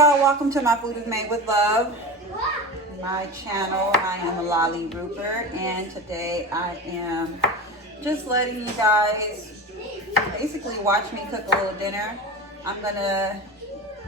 y'all, welcome to My Food is Made with Love, my channel. I am Lolly Rupert, and today I am just letting you guys basically watch me cook a little dinner. I'm gonna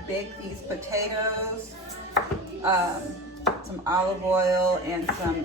bake these potatoes, some olive oil, and some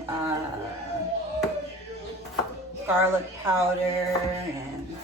garlic powder, and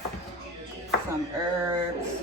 some herbs,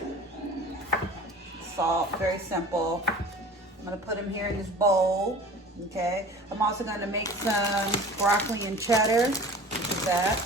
salt, very simple. I'm gonna put them here in this bowl, okay? I'm also gonna make some broccoli and cheddar, which is that.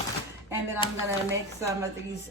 And then I'm gonna make some of these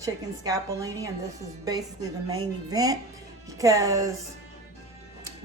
chicken scapellini, and this is basically the main event because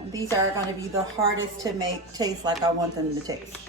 these are gonna be the hardest to make taste like I want them to taste.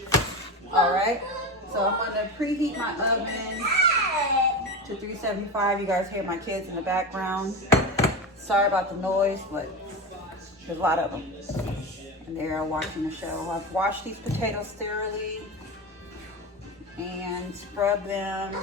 All right, so I'm gonna preheat my oven to 375. You guys hear my kids in the background. Sorry about the noise, but there's a lot of them. And they're watching the show. I've washed these potatoes thoroughly and scrub them,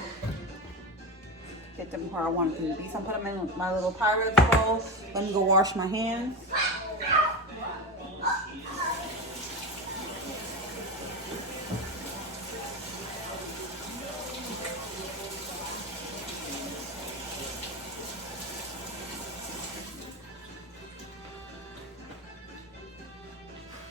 get them where I want them to be. So I'm putting them in my little Pyrex bowl. Let me go wash my hands.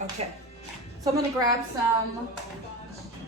Okay, so I'm gonna grab some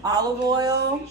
olive oil,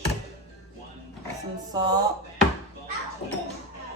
some salt,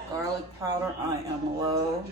garlic powder, I am low,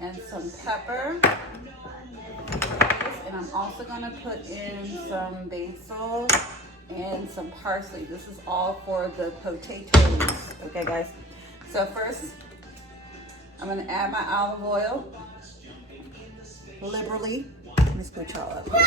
and some pepper. And I'm also gonna put in some basil and some parsley. This is all for the potatoes, okay guys? So first, I'm gonna add my olive oil liberally. Let's put y'all up here.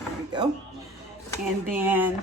There we go. And then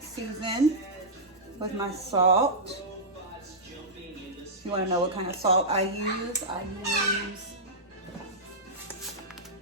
season with my salt. You want to know what kind of salt I use? I use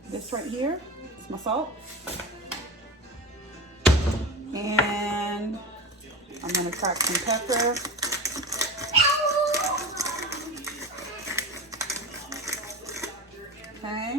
this right here. It's my salt. And I'm going to crack some pepper. Okay,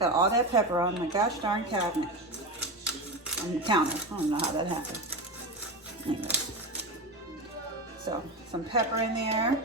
got all that pepper on my gosh darn cabinet, on the counter. I don't know how that happened. Anyways, so some pepper in there,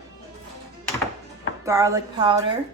garlic powder.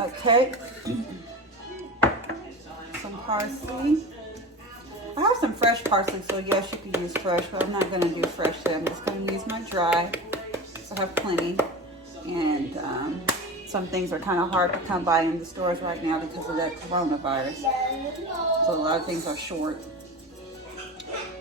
Okay, some parsley. I have some fresh parsley, so yes, you can use fresh, but I'm not going to do fresh today. I'm just going to use my dry. So I have plenty. And some things are kind of hard to come by in the stores right now because of that coronavirus. So a lot of things are short.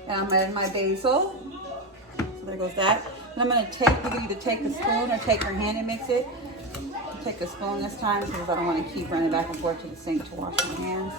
And I'm adding my basil. So there goes that. And I'm going to take, you can either take a spoon or take your hand and mix it. I'll take a spoon this time because I don't want to keep running back and forth to the sink to wash my hands.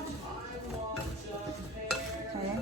Okay,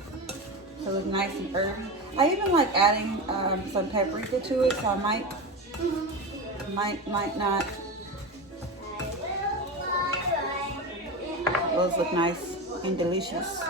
so it looks nice and herby. I even like adding some paprika to it, so I might not. Those look nice and delicious.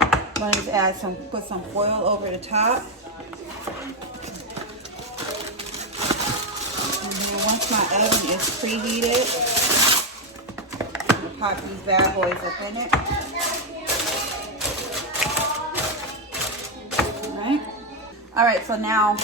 I'm gonna just add put some foil over the top. And then once my oven is preheated, I'm gonna pop these bad boys up in it. All right, so now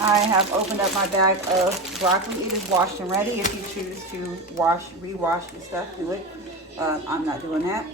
I have opened up my bag of broccoli. It is washed and ready. If you choose to rewash the stuff, do it. I'm not doing that.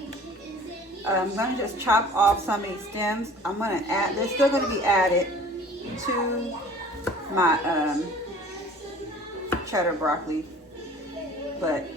I'm gonna just chop off some of these stems. I'm gonna add, they're still gonna be added to my cheddar broccoli, but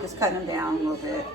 just cutting them down a little bit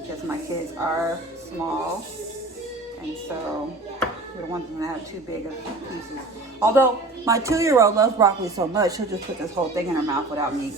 because my kids are small. And so we don't want them to have too big of pieces. Although my 2-year-old loves broccoli so much, she'll just put this whole thing in her mouth without me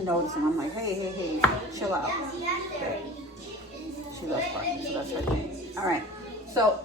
noticing. I'm like, hey, chill out. But she loves broccoli, so that's her thing. All right, so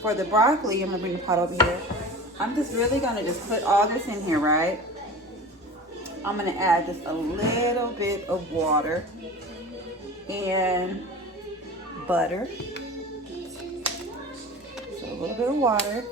for the broccoli, I'm gonna bring the pot over here. I'm just really gonna just put all this in here, right? I'm gonna add just a little bit of water and butter. So a little bit of water.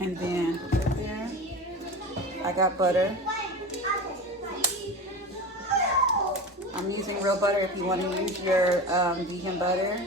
And then right there, I got butter. I'm using real butter. If you want to use your vegan butter,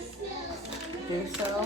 do so.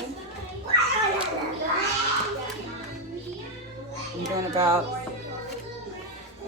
I'm doing about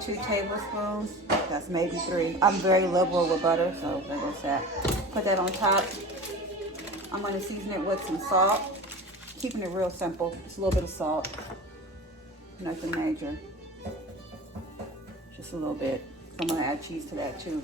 2 tablespoons. That's maybe 3. I'm very liberal with butter, so there goes that. Put that on top. I'm going to season it with some salt. Keeping it real simple. Just a little bit of salt. Nothing major. Just a little bit. I'm going to add cheese to that too.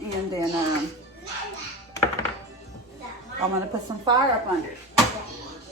And then I'm going to put some fire up under it.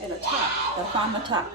In the top. That's on the top.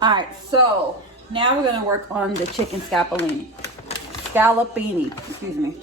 All right, so now we're gonna work on the chicken scallopini.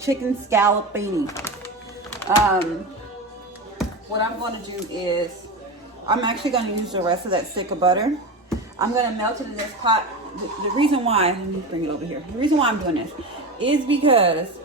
Chicken scallopini. What I'm gonna do is, I'm actually gonna use the rest of that stick of butter. I'm gonna melt it in this pot. The reason why, let me bring it over here. The reason why I'm doing this is because,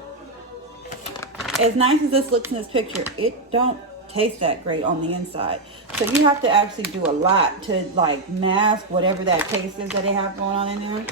as nice as this looks in this picture, it don't taste that great on the inside. So you have to actually do a lot to like mask whatever that taste is that they have going on in there.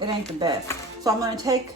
It ain't the best. So I'm going to take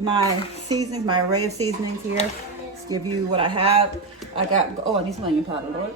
my seasonings, my array of seasonings here. Just give you what I have. I got, oh, I need some onion powder, Lord.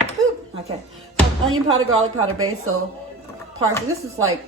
Boop. Okay. So onion powder, garlic powder, basil, parsley. This is like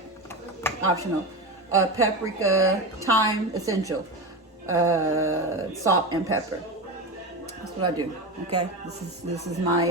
optional. Paprika, thyme, essential. Salt and pepper. That's what I do. Okay, this is my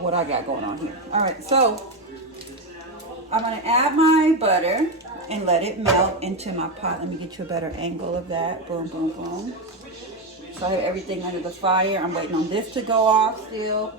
what I got going on here. All right, so I'm gonna add my butter and let it melt into my pot. Let me get you a better angle of that. Boom, boom, boom. So I have everything under the fire. I'm waiting on this to go off still.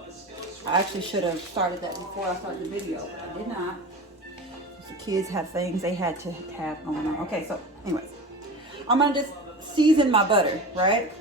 I actually should have started that before I started the video. I did not. The kids have things they had to have going on. Okay, so anyways, I'm gonna just season my butter, right?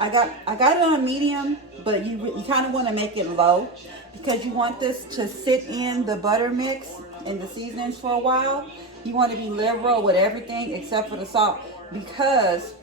I got it on medium, but you kind of want to make it low because you want this to sit in the butter mix and the seasonings for a while. You want to be liberal with everything except for the salt because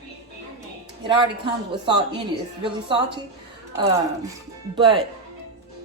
it already comes with salt in it. It's really salty, but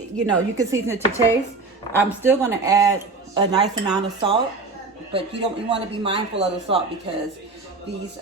you know, you can season it to taste. I'm still going to add a nice amount of salt, but you want to be mindful of the salt because these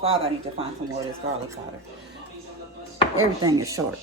Father, I need to find some more of this garlic powder. Everything is short.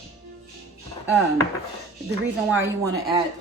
The reason why you want to add,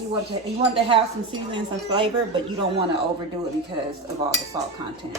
you want to have some seasoning and some flavor, but you don't want to overdo it because of all the salt content.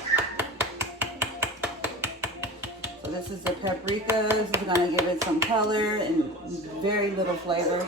So this is the paprika. This is going to give it some color and very little flavor.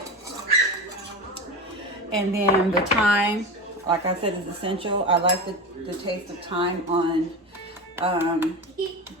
And then the thyme, like I said, is essential. I like the taste of thyme on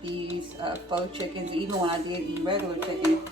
these faux chickens. Even when I did eat regular chicken,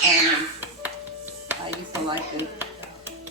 I used to like to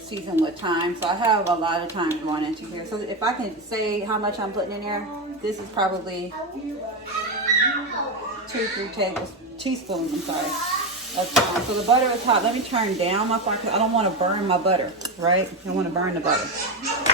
season with thyme. So I have a lot of thyme going into here. So if I can say how much I'm putting in there, this is probably 2-3 teaspoons. I'm sorry. That's fine. So the butter is hot. Let me turn down my fire because I don't want to burn my butter, right? I don't want to burn the butter.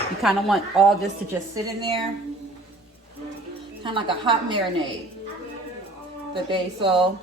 You kind of want all this to just sit in there. Kind of like a hot marinade. The basil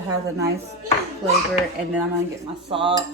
has a nice flavor, and then I'm gonna get my salt.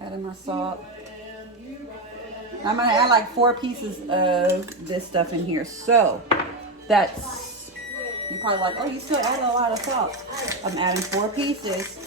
Adding my salt. I'm gonna add like 4 pieces of this stuff in here. So that's, you're probably like, oh, you still added a lot of salt. I'm adding 4 pieces,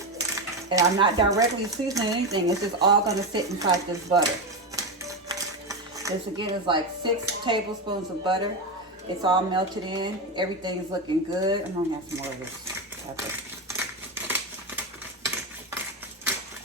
and I'm not directly seasoning anything. It's just all gonna sit inside this butter. This again is like 6 tablespoons of butter. It's all melted in. Everything's looking good. I'm gonna have some more of this pepper.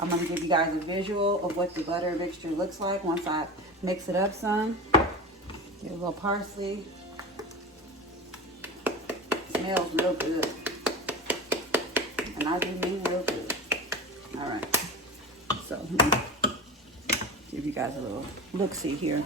I'm gonna give you guys a visual of what the butter mixture looks like once I mix it up some. Get a little parsley. Smells real good. And I do mean real good. All right. So give you guys a little look-see here.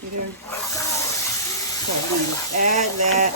See there? So I'm going to add that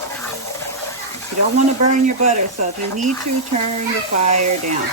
You don't want to burn your butter, so if you need to, turn the fire down.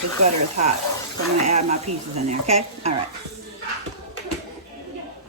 This butter is hot, so I'm going to add my pieces in there, okay? All right.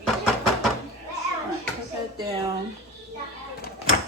Put that down.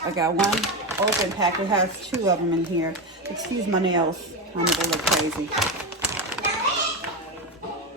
I got one open pack. It has 2 of them in here. Excuse my nails. I'm going to look crazy.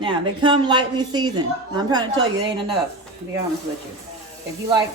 Now, they come lightly seasoned. I'm trying to tell you, they ain't enough, to be honest with you. If you like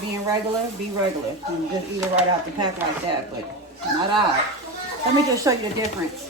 being regular, be regular. And just eat it right out the pack like that, but not I. Let me just show you the difference.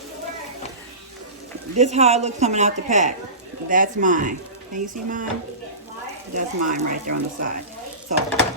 This is how it looks coming out the pack. That's mine. Can you see mine? That's mine right there on the side. So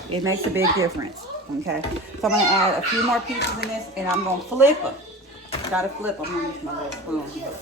it makes a big difference. Okay. So I'm going to add a few more pieces in this, and I'm going to flip them. Gotta flip them. I'm going to use my little spoon here.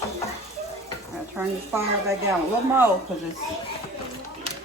I'm going to turn this fire back down a little more because it's...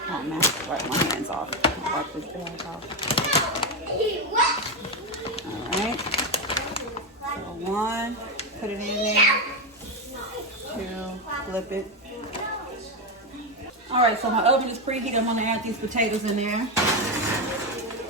Oh man, wipe my hands off. Wipe this bag off. Alright. So 1, put it in there. 2, flip it. Alright, so my oven is preheated. I'm going to add these potatoes in there.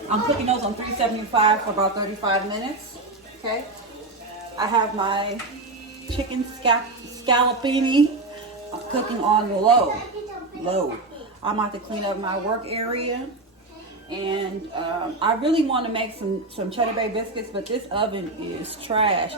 I'm cooking those on 375 for about 35 minutes. Okay. I have my chicken scallopini. I'm cooking on low. I'm about to clean up my work area, and I really want to make some Cheddar Bay biscuits, but this oven is trash.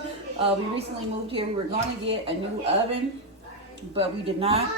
We recently moved here. We were going to get a new oven, but we did not,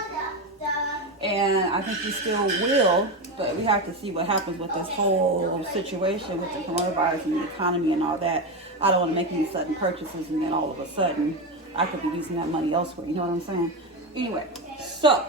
and I think we still will, but we have to see what happens with this whole situation with the coronavirus and the economy and all that. I don't want to make any sudden purchases, and then all of a sudden I could be using that money elsewhere. You know what I'm saying? Anyway, so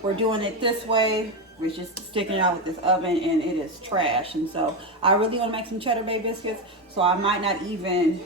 we're doing it this way. We're just sticking it out with this oven, and it is trash. And so I really want to make some Cheddar Bay biscuits, so I might not even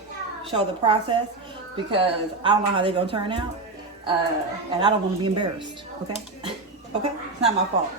show the process because I don't know how they're going to turn out. And I don't want to be embarrassed, okay? Okay? It's not my fault.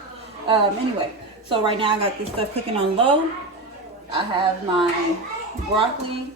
Anyway, so right now I got this stuff cooking on low. I have my broccoli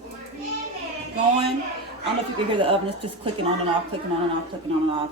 going. I don't know if you can hear the oven. It's just clicking on and off, clicking on and off, clicking on and off.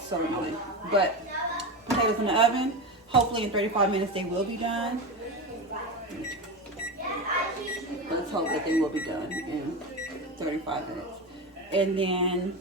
So annoying. But potatoes in the oven. Hopefully in 35 minutes they will be done. Let's hope that they will be done in 35 minutes. And then,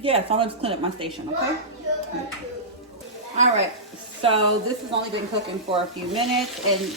yeah, so I'm going to clean up my station, okay? Alright, so this has only been cooking for a few minutes. And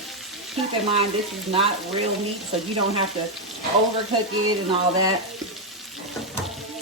keep in mind, this is not real meat, so you don't have to overcook it and all that.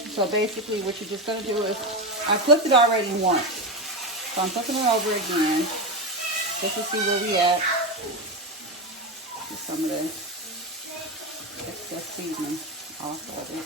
So basically what you're just going to do is, I flipped it already once. So I'm flipping it over again, just to see where we at. Get some of the excess seasoning off of it.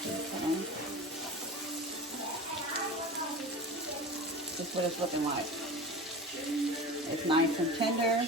Okay. This is what it's looking like. It's nice and tender.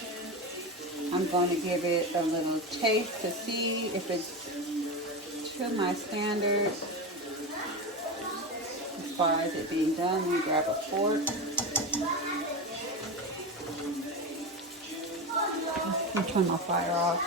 I'm going to give it a little taste to see if it's to my standards as far as it being done. Let me grab a fork. Let me turn my fire off.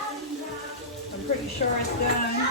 I'm pretty sure it's done.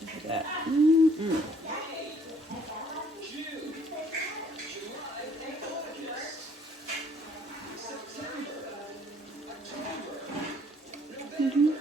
Look at that.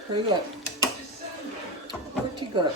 Pretty good. Pretty good.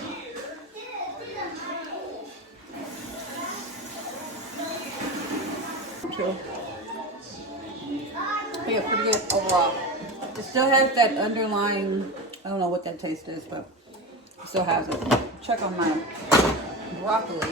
So, yeah, pretty good overall. It still has that underlying, I don't know what that taste is, but it still has it. Check on my broccoli.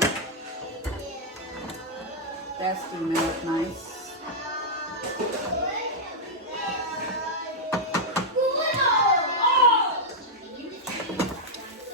That's steaming up nice.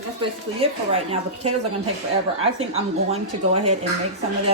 That's basically it for right now. The potatoes are going to take forever. I think I'm going to go ahead and make some of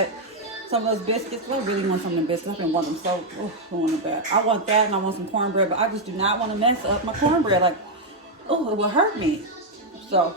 those biscuits. Well, I really want some of the biscuits. I've been wanting them so, going to bed. I want that, and I want some cornbread, but I just do not want to mess up my cornbread. Like, it will hurt me. So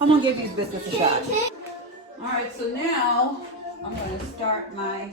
I'm going to give these biscuits a shot. All right, so now I'm going to start my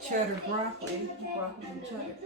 cheddar broccoli and cheddar.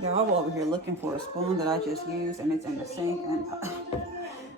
Y'all were over here looking for a spoon that I just used, and it's in the sink. And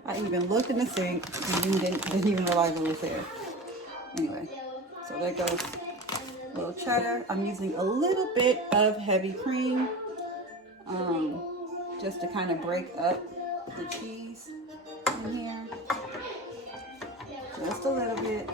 I even looked in the sink and didn't even realize it was there. Anyway, so there goes a little cheddar. I'm using a little bit of heavy cream, just to kind of break up the cheese in here. Just a little bit.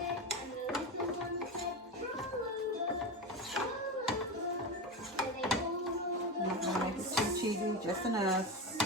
I'm not gonna make it too cheesy, just enough.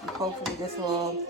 And hopefully this will,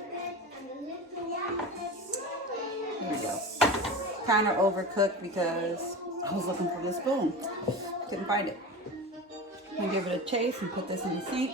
here we go. Kind of overcooked because I was looking for this spoon. Couldn't find it. I'm gonna give it a taste and put this in the sink.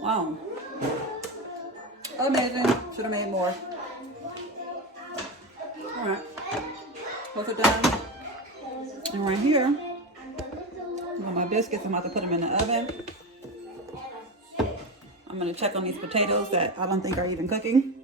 Wow. Amazing. Should have made more. Alright. Both are done. And right here, I got my biscuits. I'm about to put them in the oven. I'm going to check on these potatoes that I don't think are even cooking.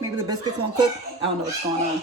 Maybe the biscuits won't cook. I don't know what's going on.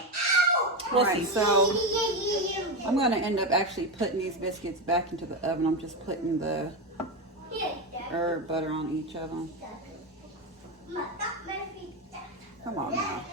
We'll see. So I'm going to end up actually putting these biscuits back into the oven. I'm just putting the herb butter on each of them. Come on now.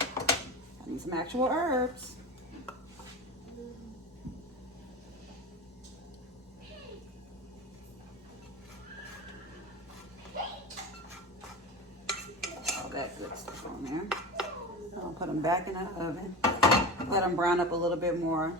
I need some actual herbs. All that good stuff on there. I'll put them back in the oven. Let them brown up a little bit more.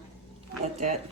Let that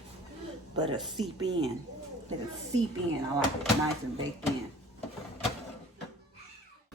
butter seep in. Let it seep in. I like it nice and baked in.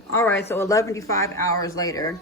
All right, so 11:55 hours later,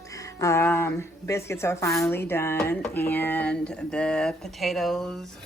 biscuits are finally done, and the potatoes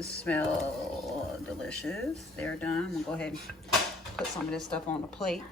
smell delicious. They're done. I'm gonna go ahead and put some of this stuff on the plate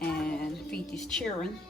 and feed these children.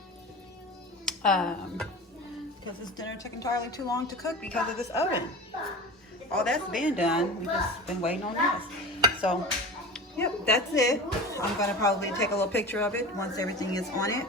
Because this dinner took entirely too long to cook because of this oven. All that's been done. We've just been waiting on this. So, yep, that's it. I'm gonna probably take a little picture of it once everything is on it,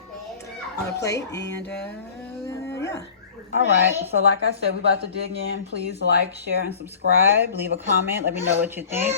on the plate, and yeah. All right, so like I said, we're about to dig in. Please like, share, and subscribe. Leave a comment. Let me know what you think.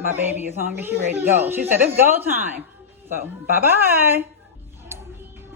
My baby is hungry. She's ready to go. She said it's go time. So, bye-bye.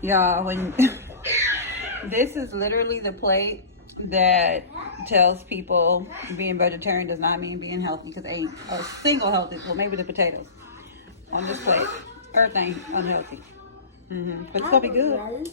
Y'all, when this is literally the plate that tells people being vegetarian does not mean being healthy, because ain't a single healthy, well, maybe the potatoes on this plate. Everything unhealthy. But it's gonna be good.